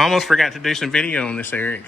I almost forgot to do some video on this, Eric.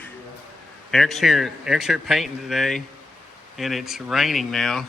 Eric's here painting today, and it's raining now.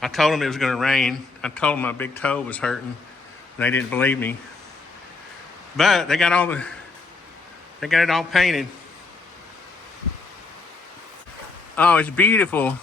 I told him it was going to rain. I told him my big toe was hurting. They didn't believe me. But they got it all painted. Oh, it's beautiful.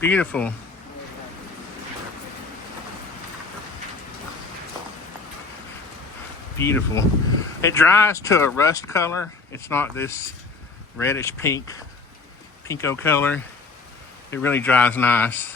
Beautiful. Beautiful. It dries to a rust color. It's not this reddish pinko color. It really dries nice.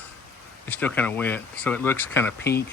It's still kind of wet, so it looks kind of pink,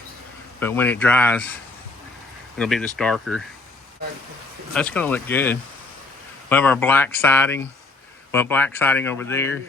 but when it dries, it'll be this darker. That's gonna look good. We'll have our black siding. Well, black siding over there,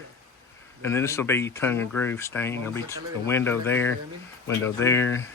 and then this will be tongue and groove stain. There'll be a window there, window there.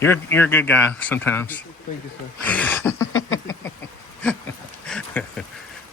You're a good guy sometimes. Thank you, sir.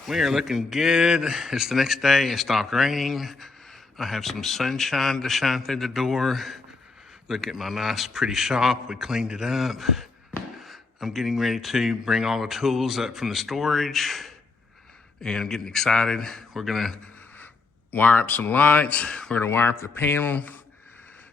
We are looking good. It's the next day. It stopped raining. I have some sunshine to shine through the door. Look at my nice, pretty shop. We cleaned it up. I'm getting ready to bring all the tools up from the storage, and I'm getting excited. We're gonna wire up some lights. We're gonna wire up the panel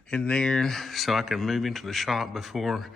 in there so I can move into the shop before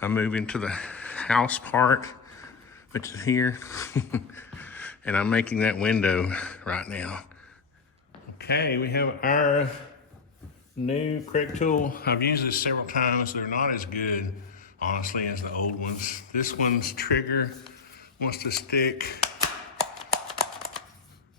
I move into the house part, which is here. And I'm making that window right now. Okay, we have our new Craig tool. I've used this several times. They're not as good, honestly, as the old ones. This one's trigger wants to stick,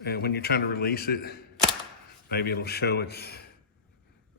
and when you're trying to release it, maybe it'll show its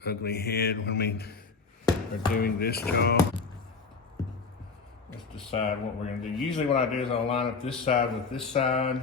ugly head when we are doing this job. Let's decide what we're gonna do. Usually what I do is I'll line up this side with this side.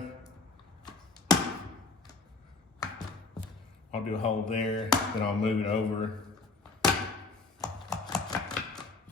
I'll do a hole there, then I'll move it over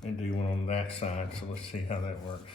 and do one on that side. So let's see how that works.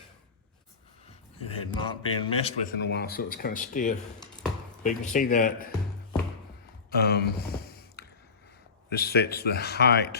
It had not been messed with in a while, so it's kind of stiff. But you can see that this sets the height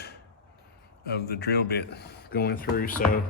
of the drill bit going through, so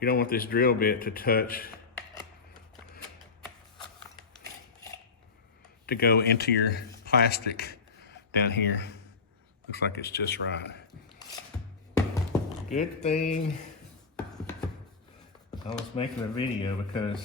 you don't want this drill bit to touch, to go into your plastic down here. Looks like it's just right. Good thing I was making a video, because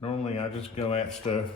normally I just go at stuff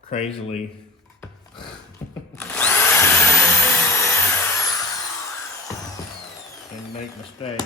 crazily. And make mistakes.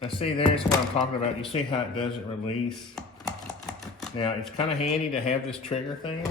Now see, there's what I'm talking about. You see how it doesn't release? Now it's kind of handy to have this trigger thing,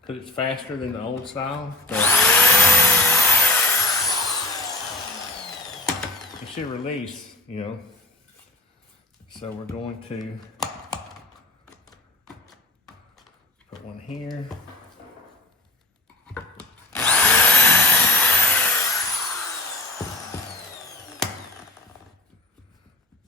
because it's faster than the old style, but it should release, you know. So we're going to put one here.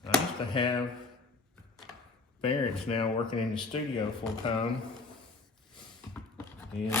I used to have Barrett's now working in the studio full time. And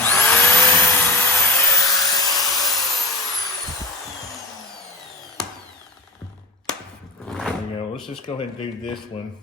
there you go. Let's just go ahead and do this one.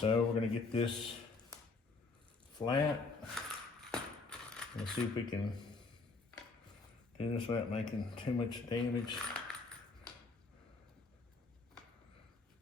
So we're gonna get this flat and see if we can do this without making too much damage.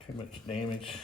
Too much damage.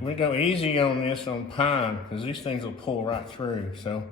We go easy on this on pine, because these things will pull right through. So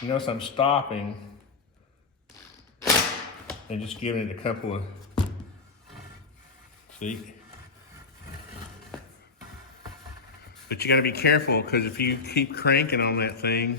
you notice I'm stopping and just giving it a couple of, see? But you gotta be careful, because if you keep cranking on that thing,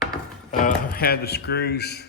I've had the screws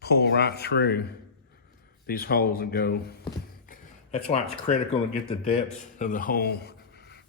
pull right through these holes and go. That's why it's critical to get the depth of the hole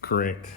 correctly,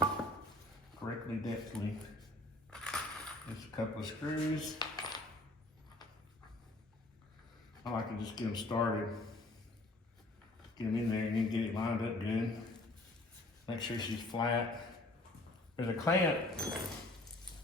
depthly. Just a couple of screws. I like to just get them started, Get them in there and then get it lined up good. Make sure she's flat. There's a clamp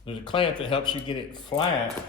that helps you get it flat,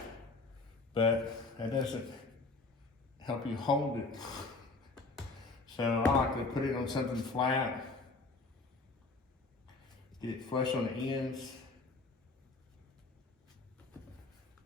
but that doesn't help you hold it. So I like to put it on something flat, get it flush on the ends,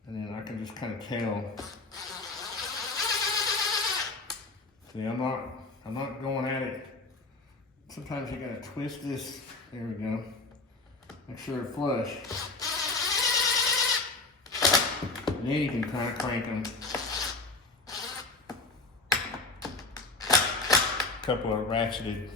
and then I can just kind of tell. See, I'm not going at it. Sometimes you gotta twist this. There we go. Make sure they're flush. And then you can kind of crank them. A couple of ratcheted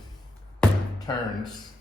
turns.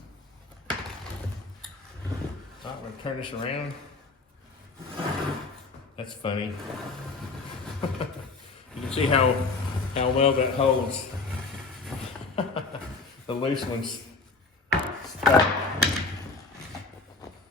Right, I'm gonna turn this around. That's funny. You can see how well that holds. The loose one's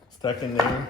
stuck in there.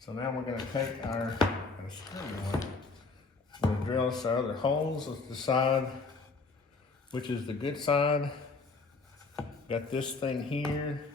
So now we're gonna take our screwdriver. We're gonna drill us our other holes. Let's decide which is the good side. Got this thing here.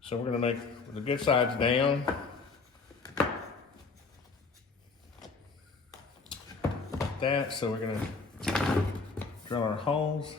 So we're gonna make the good side's down. Like that. So we're gonna drill our holes.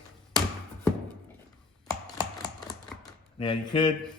Now you could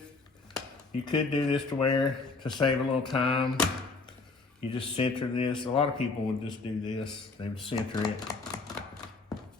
do this to save a little time. You just center this. A lot of people would just do this. They would center it.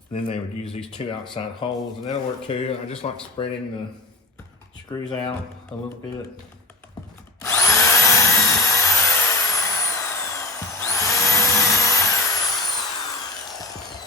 And then they would use these two outside holes, and that'll work too. I just like spreading the screws out a little bit.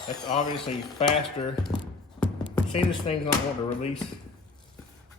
That's obviously faster. See, this thing's not wanting to release.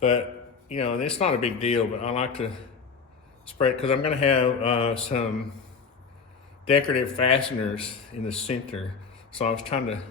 But, you know, it's not a big deal, but I like to spread, because I'm going to have some decorative fasteners in the center. So I was trying to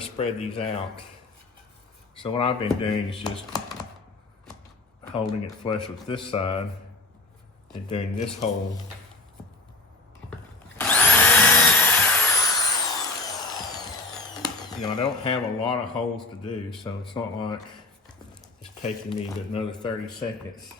spread these out. So what I've been doing is just holding it flush with this side and doing this hole. You know, I don't have a lot of holes to do, so it's not like it's taking me but another 30 seconds.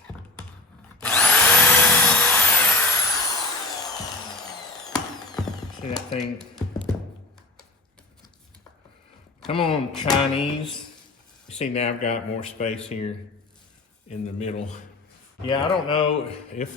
See that thing? Come on, Chinese. You see, now I've got more space here in the middle. Yeah, I don't know if,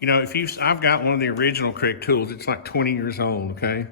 you know, I've got one of the original Crick tools. It's like 20 years old, okay?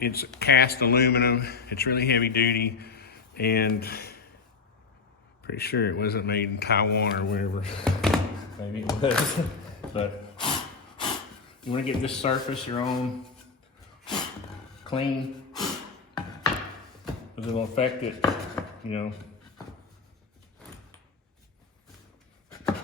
It's cast aluminum. It's really heavy duty, and pretty sure it wasn't made in Taiwan or wherever. Maybe it was. But you want to get this surface you're on clean, because it'll affect it, you know.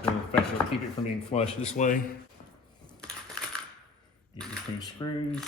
It'll keep it from being flush this way. Get your two screws.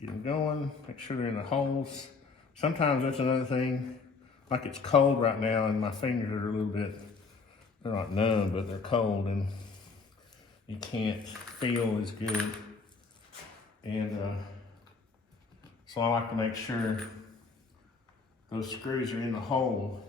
Get them going, make sure they're in the holes. Sometimes that's another thing, like it's cold right now and my fingers are a little bit, they're not numb, but they're cold and you can't feel as good. And so I like to make sure those screws are in the hole,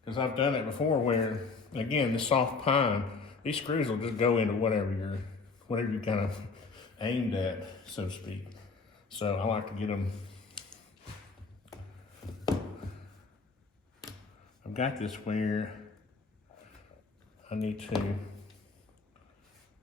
because I've done it before where, again, the soft pine, these screws will just go into whatever you kind of aimed at, so to speak. So I like to get them. I've got this where I need to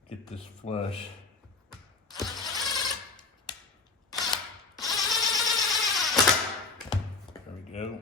get this flush. There we go.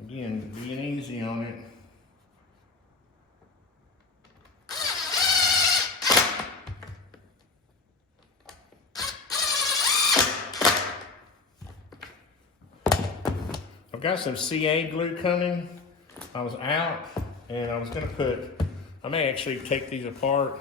Again, being easy on it. I've got some CA glue coming. I was out and I was gonna I may actually take these apart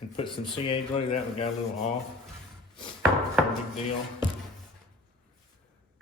and put some CA glue. That one got a little off. No big deal.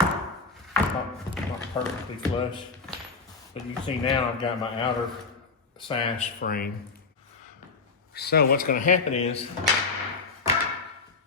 Not perfectly flush. But you can see now I've got my outer sash frame. So what's going to happen is,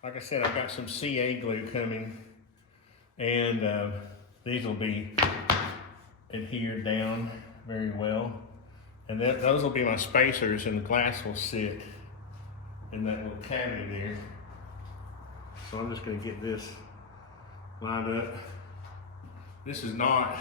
like I said, I've got some CA glue coming, and these will be adhered down very well. And those will be my spacers, and the glass will sit in that little cavity there. So I'm just going to get this lined up. This is not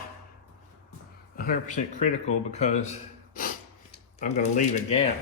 100% critical because I'm going to leave a gap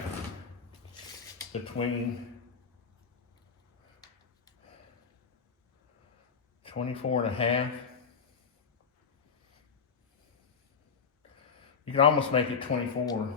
between 24.5. You can almost make it 24.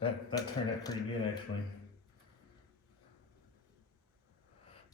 That turned out pretty good, actually.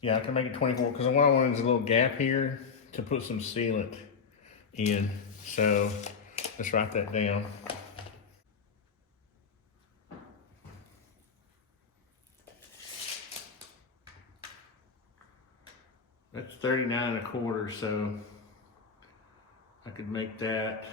Yeah, I can make it 24 because what I wanted is a little gap here to put some sealant in. So let's write that down. That's 39.25, so I could make that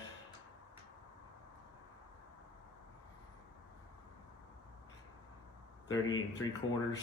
38.75.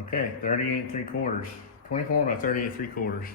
Okay, 38.75. 24 by 38.75.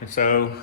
And so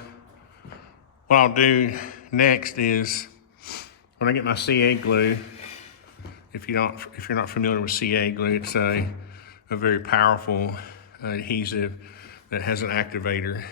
what I'll do next is when I get my CA glue, if you're not familiar with CA glue, it's a very powerful adhesive that has an activator.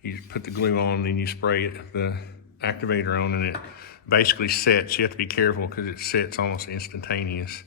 You put the glue on, then you spray the activator on, and it basically sets. You have to be careful because it sets almost instantaneous,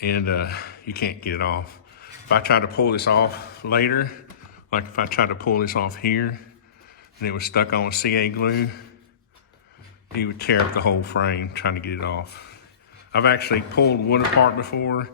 and you can't get it off. If I try to pull this off later, like if I tried to pull this off here and it was stuck on with CA glue, you would tear up the whole frame trying to get it off. I've actually pulled wood apart before,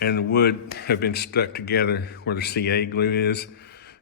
and the wood have been stuck together where the CA glue is,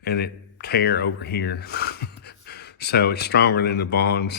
and it tear over here. So it's stronger than the bonds,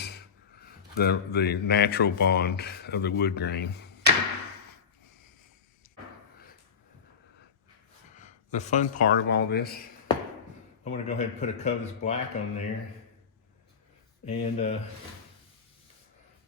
the natural bond of the wood grain. The fun part of all this, I'm gonna go ahead and put a Covens black on there, and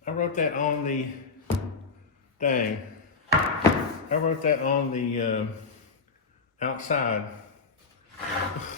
I wrote that on the, I wrote that on the outside.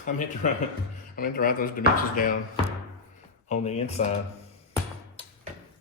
I meant to write those dimensions down on the inside.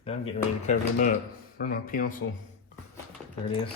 Now I'm getting ready to cover them up. Where's my pencil? There it is.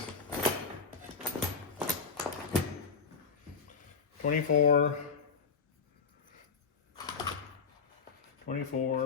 24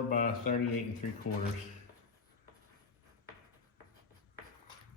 by 38.75.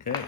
Okay.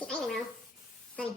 Keep aiming, Ro. Funny.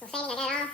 So sanding, I got it off.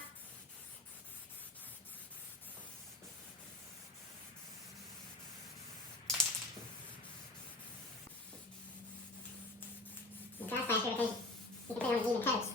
The dry faster because you can put it on even coats.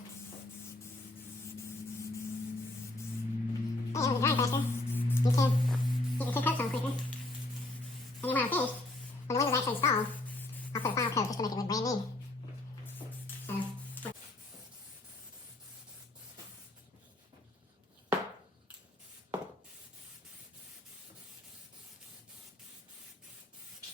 And with the dry faster, you can get your two coats on quicker. And then when I'm finished, when the window's actually installed, I'll put a final coat just to make it look brand new.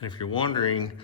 And if you're wondering,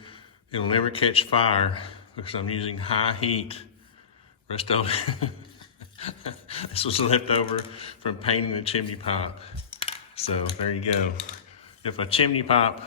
it'll never catch fire because I'm using high heat. Rest of it. This was left over from painting the chimney pipe. So there you go. If a chimney pipe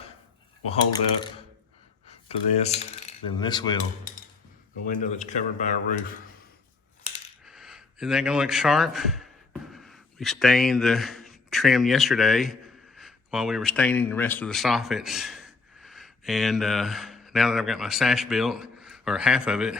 will hold up to this, then this will. A window that's covered by a roof. Isn't that gonna look sharp? We stained the trim yesterday while we were staining the rest of the soffits. And now that I've got my sash built, or half of it,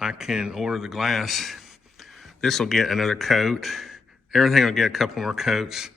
I can order the glass. This will get another coat. Everything will get a couple more coats,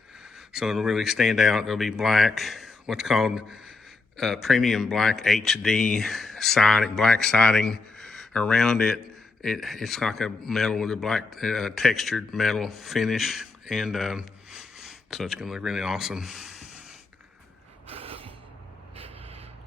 so it'll really stand out. It'll be black, what's called premium black HD siding, black siding around it. It's like a metal with a black textured metal finish, and so it's gonna look really awesome.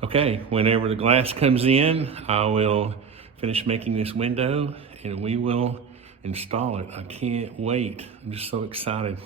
Okay, whenever the glass comes in, I will finish making this window and we will install it. I can't wait. I'm just so excited.